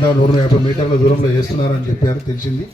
100-150 మీటర్ల దూరంలో చేస్తున్నారని చెప్పారు, తెలిసింది.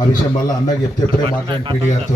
ఆ విషయం వల్ల అన్నకి చెప్తే ఎప్పుడే మాట్లాడిన పీడి గారితో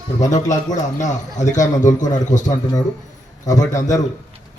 ఇప్పుడు 1 o'clock కూడా అన్న అధికారులను తోలుకొని అక్కడికి వస్తూ అంటున్నాడు. కాబట్టి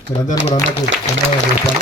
మీరందరూ కూడా అన్నకు ధన్యవాదాలు చెప్పాలి.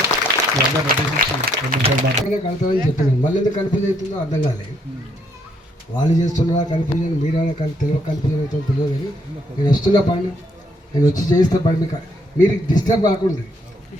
మీరందరూ నిర్దేశించి 2 నిమిషాలు కలుపుతారని చెప్పినాను. మళ్ళీ ఎందుకు కన్ఫ్యూజ్ అవుతుందో అర్థం కాలేదు. వాళ్ళు చేస్తున్నారా కన్ఫ్యూజన్, మీరైనా కన్ఫ్యూజన్ అవుతుందో తెలియదు. కానీ నేను వస్తున్నా పని, నేను వచ్చి చేస్తే పని మీరు డిస్టర్బ్ కాకుండా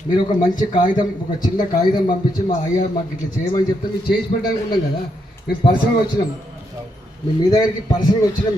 మీరు ఒక మంచి కాగితం, ఒక చిన్న కాగితం పంపించి అయ్యా మాకు ఇట్లా చేయమని చెప్తే మీరు చేసి పెట్టడానికి ఉన్నాం కదా. మేము పర్సనల్గా వచ్చినాం, మీ దగ్గరికి పర్సనల్గా వచ్చినాం.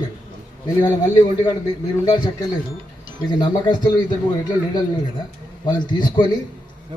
నేను ఇవాళ మళ్ళీ ఒంటిగంట మీరు ఉండాల్సి అక్కర్లేదు. మీకు నమ్మకస్తులు 2-3 ఎట్లా లీడర్లు ఉన్నారు కదా, వాళ్ళని తీసుకొని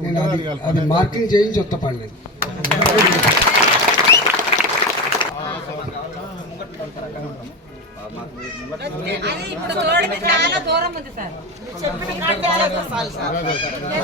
నేను అది మార్కింగ్ చేయించి వస్తా పని. నేను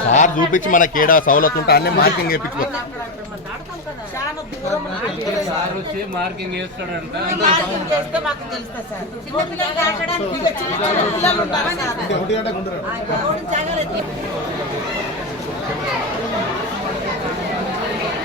సార్ చూపించి మనకి ఏడా సౌలత్ ఉంటే అన్ని మార్కింగ్ వేయించుకోవచ్చు. మార్కింగ్ చేస్తాడంట.